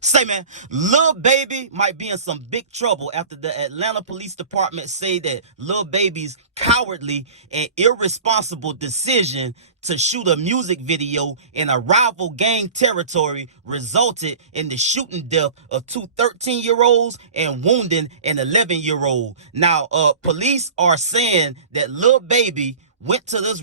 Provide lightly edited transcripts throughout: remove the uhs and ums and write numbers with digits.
Say, man, Lil Baby might be in some big trouble after the Atlanta Police Department say that Lil Baby's cowardly and irresponsible decision to shoot a music video in a rival gang territory resulted in the shooting death of two 13-year-olds and wounding an 11-year-old. Now, police are saying that Lil Baby went to this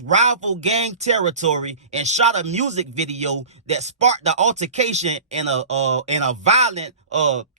rival gang territory and shot a music video that sparked the altercation in a violent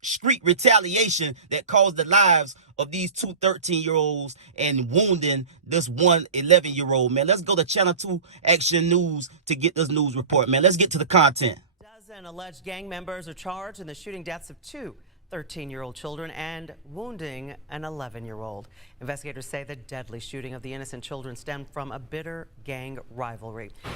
street retaliation that caused the lives of these two 13-year-olds and wounding this one 11-year-old. Man, let's go to Channel 2 Action News to get this news report, man. Let's get to the content. Dozen alleged gang members are charged in the shooting deaths of two 13-year-old children and wounding an 11-year-old. Investigators say the deadly shooting of the innocent children stemmed from a bitter gang rivalry.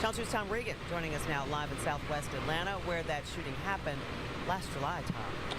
Channel 2's Tom Regan joining us now live in Southwest Atlanta, where that shooting happened last July, Tom.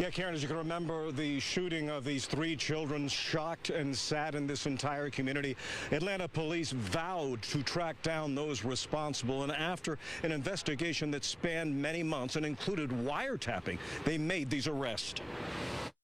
Yeah, Karen, as you can remember, the shooting of these three children shocked and saddened this entire community. Atlanta police vowed to track down those responsible, and after an investigation that spanned many months and included wiretapping, they made these arrests.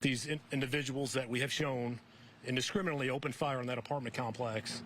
These individuals that we have shown indiscriminately opened fire on that apartment complex,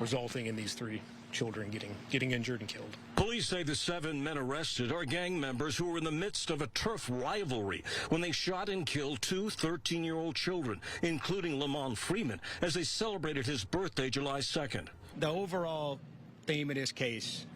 resulting in these three children getting injured and killed. Police say the 7 men arrested are gang members who were in the midst of a turf rivalry when they shot and killed two 13-year-old children, including Lamont Freeman, as they celebrated his birthday July 2nd. The overall theme of this case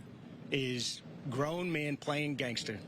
is grown men playing gangster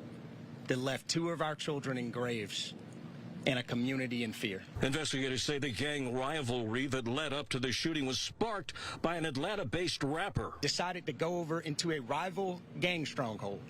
that left 2 of our children in graves and a community in fear. Investigators say the gang rivalry that led up to the shooting was sparked by an Atlanta-based rapper. Decided to go over into a rival gang stronghold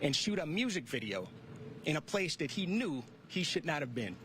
and shoot a music video in a place that he knew he should not have been.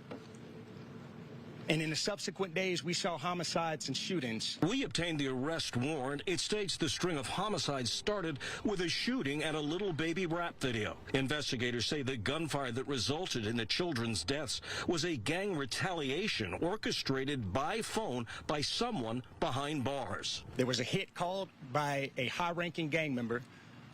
And in the subsequent days, we saw homicides and shootings. We obtained the arrest warrant. It states the string of homicides started with a shooting and a Lil Baby rap video. Investigators say the gunfire that resulted in the children's deaths was a gang retaliation orchestrated by phone by someone behind bars. There was a hit called by a high-ranking gang member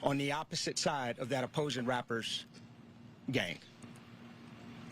on the opposite side of that opposing rapper's gang.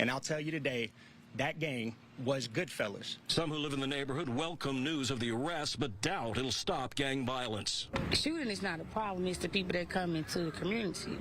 And I'll tell you today, that gang was Goodfellas. Some who live in the neighborhood welcome news of the arrest, but doubt it'll stop gang violence. Shooting is not a problem. It's the people that come into the community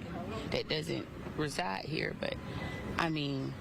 that doesn't reside here. But, I mean,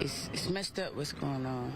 it's messed up what's going on.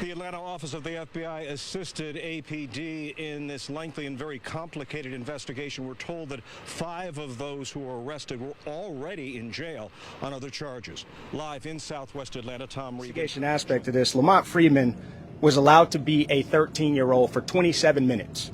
The Atlanta office of the FBI assisted APD in this lengthy and very complicated investigation. We're told that 5 of those who were arrested were already in jail on other charges. Live in Southwest Atlanta, Tom Regan. Investigation aspect of this, Lamont Freeman was allowed to be a 13-year-old for 27 minutes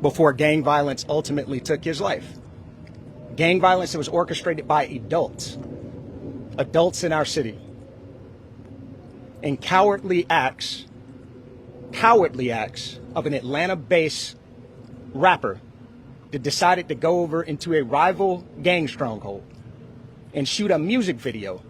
before gang violence ultimately took his life. Gang violence that was orchestrated by adults in our city. And cowardly acts of an Atlanta-based rapper that decided to go over into a rival gang stronghold and shoot a music video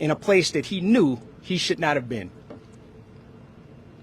in a place that he knew he should not have been.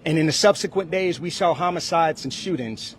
And in the subsequent days, we saw homicides and shootings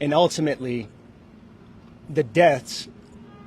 and ultimately the deaths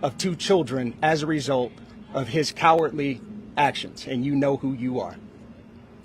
of 2 children as a result of his cowardly actions. And you know who you are.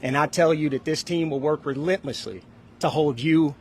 And I tell you that this team will work relentlessly to hold you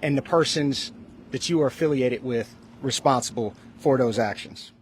and the persons that you are affiliated with responsible for those actions.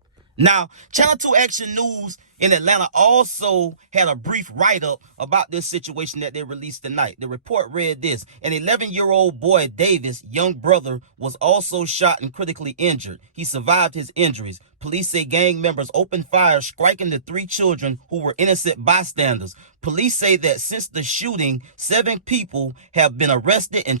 Now, Channel 2 Action News in Atlanta also had a brief write-up about this situation that they released tonight. The report read this: an 11-year-old boy, Davis, young brother, was also shot and critically injured. He survived his injuries. Police say gang members opened fire, striking the 3 children who were innocent bystanders. Police say that since the shooting, 7 people have been arrested and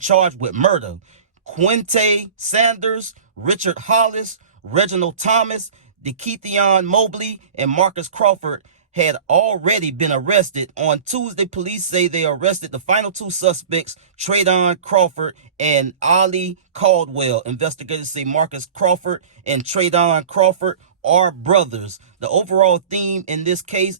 charged with murder. Quinte Sanders, Richard Hollis, Reginald Thomas, DeKeithion Mobley, and Marcus Crawford had already been arrested. On Tuesday, police say they arrested the final 2 suspects, Traydon Crawford and Ali Caldwell. Investigators say Marcus Crawford and Traydon Crawford are brothers. The overall theme in this case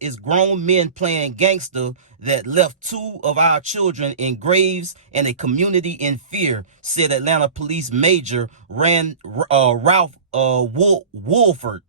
is grown men playing gangster that left 2 of our children in graves and a community in fear, said Atlanta Police Major Ralph Woolford.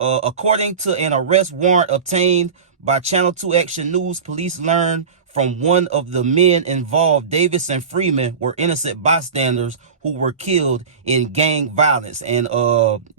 According to an arrest warrant obtained by Channel 2 Action News, police learned from one of the men involved, Davis and Freeman, were innocent bystanders who were killed in gang violence. And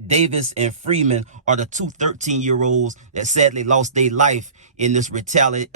Davis and Freeman are the 2 13-year-olds that sadly lost their life in this retaliatory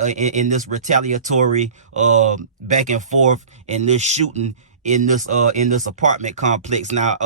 back and forth in this shooting in this apartment complex. Now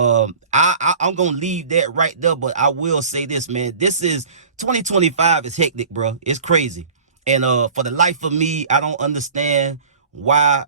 I'm gonna leave that right there, but I will say this, man. This is 2025 is hectic, bro. It's crazy. And for the life of me, I don't understand why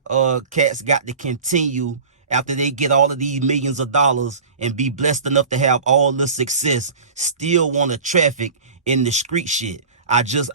cats got to continue after they get all of these millions of dollars and be blessed enough to have all the success, still want to traffic in the street shit. I just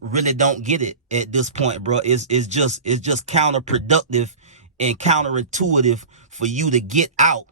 really don't get it at this point, bro. It's just counterproductive and counterintuitive for you to get out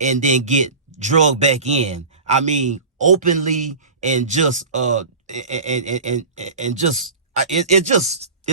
and then get drugged back in. I mean, openly and just it's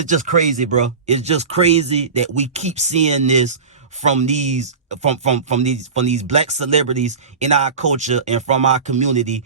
just crazy, bro. It's just crazy that we keep seeing this from these black celebrities in our culture and from our community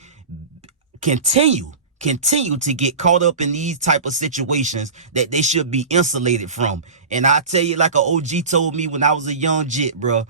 continue to get caught up in these type of situations that they should be insulated from. And I tell you, like an OG told me when I was a young jit, bro,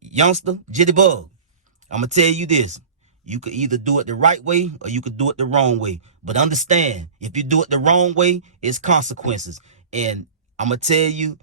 youngster, jitterbug, I'm gonna tell you this. You could either do it the right way or you could do it the wrong way. But understand, if you do it the wrong way, it's consequences. And I'm going to tell you,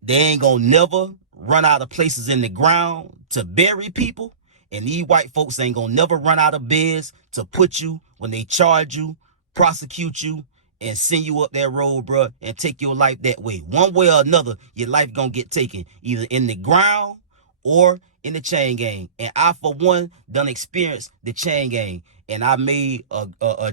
they ain't going to never run out of places in the ground to bury people. And these white folks ain't going to never run out of beds to put you when they charge you, prosecute you, and send you up that road, bro, and take your life that way. One way or another, your life going to get taken either in the ground or in the chain gang. And I, for one, done experienced the chain gang. And I made a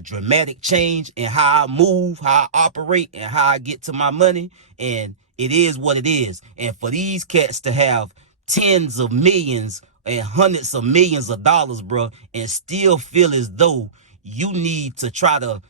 dramatic change in how I move, how I operate, and how I get to my money. And it is what it is. And for these cats to have tens of millions and hundreds of millions of dollars, bro, and still feel as though you need to try to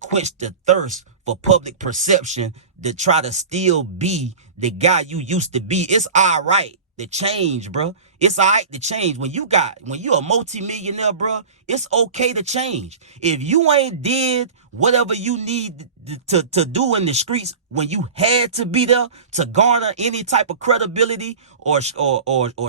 quench the thirst for public perception, to try to still be the guy you used to be. It's all right to change, bro. It's all right to change. When you're a multi-millionaire, bro, it's okay to change. If you ain't did whatever you need to do in the streets when you had to be there to garner any type of credibility or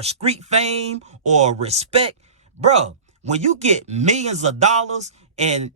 street fame or respect, bro, when you get millions of dollars and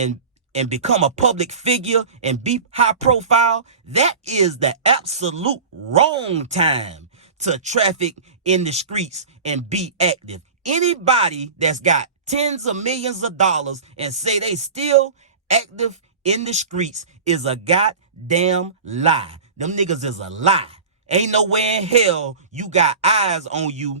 become a public figure and be high profile, that is the absolute wrong time to traffic in the streets and be active. Anybody that's got tens of millions of dollars and say they still active in the streets is a goddamn lie. Them niggas is a lie. Ain't nowhere in hell you got eyes on you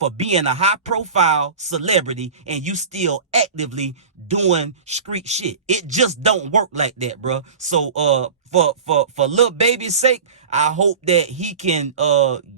for being a high profile celebrity and you still actively doing street shit. It just don't work like that, bro. So for Lil Baby's sake, I hope that he can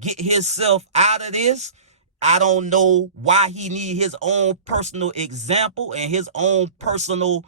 get himself out of this. I don't know why he need his own personal example and his own personal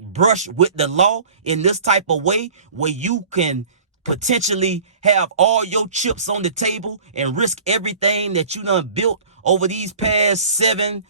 brush with the law in this type of way where you can potentially have all your chips on the table and risk everything that you done built over these past 7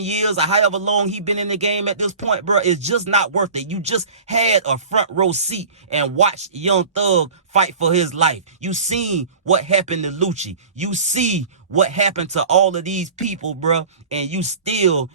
years or however long he been in the game at this point, bro. It's just not worth it. You just had a front row seat and watched Young Thug fight for his life. You seen what happened to Lucci. You see what happened to all of these people, bro. And you still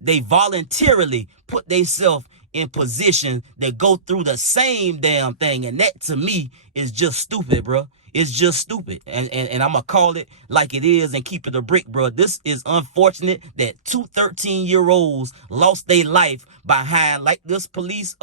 they voluntarily put themselves in position that go through the same damn thing. And that to me is just stupid, bro. It's just stupid. And I'm gonna call it like it is and keep it a brick, bro. This is unfortunate that 2 13-year-olds lost their life behind, like this police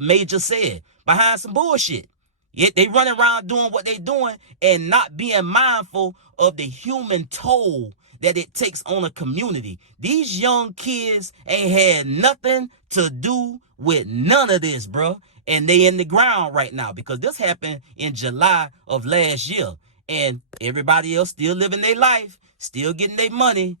major said, behind some bullshit. Yet they running around doing what they doing and not being mindful of the human toll that it takes on a community. These young kids ain't had nothing to do with none of this, bro. And they in the ground right now because this happened in July of last year. and everybody else still living their life, still getting their money,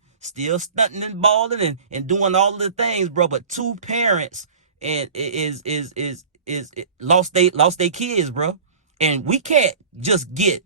still stunting and balling and doing all of the things, bro. But two parents and lost their kids, bro. And we can't just get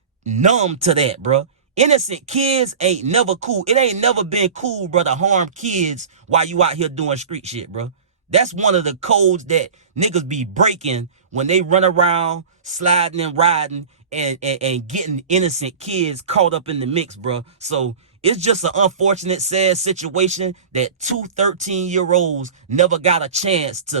numb to that, bro. Innocent kids ain't never cool. It ain't never been cool, bro, to harm kids while you out here doing street shit, bro. That's one of the codes that niggas be breaking when they run around sliding and riding and getting innocent kids caught up in the mix, bro. So it's just an unfortunate, sad situation that two 13-year-olds never got a chance to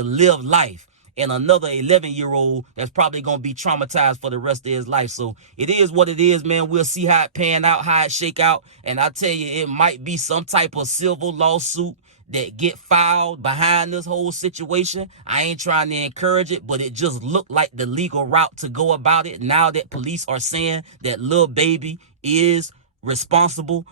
live life, and another 11-year-old that's probably going to be traumatized for the rest of his life. So it is what it is, man. We'll see how it pan out, how it shake out. And I tell you, it might be some type of civil lawsuit that get filed behind this whole situation. I ain't trying to encourage it, but it just looked like the legal route to go about it now that police are saying that Lil Baby is responsible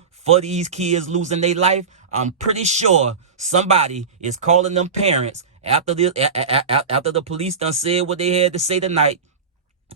for these kids losing their life. I'm pretty sure somebody is calling them parents after the police done said what they had to say tonight,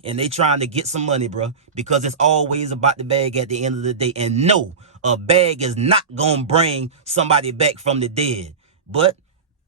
and they trying to get some money, bro, because it's always about the bag at the end of the day. And no, a bag is not gonna bring somebody back from the dead, but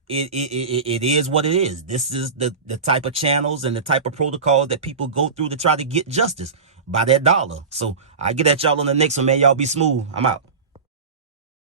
it is what it is. This is the type of channels and the type of protocols that people go through to try to get justice by that dollar. So I get at y'all on the next one, man. Y'all be smooth. I'm out.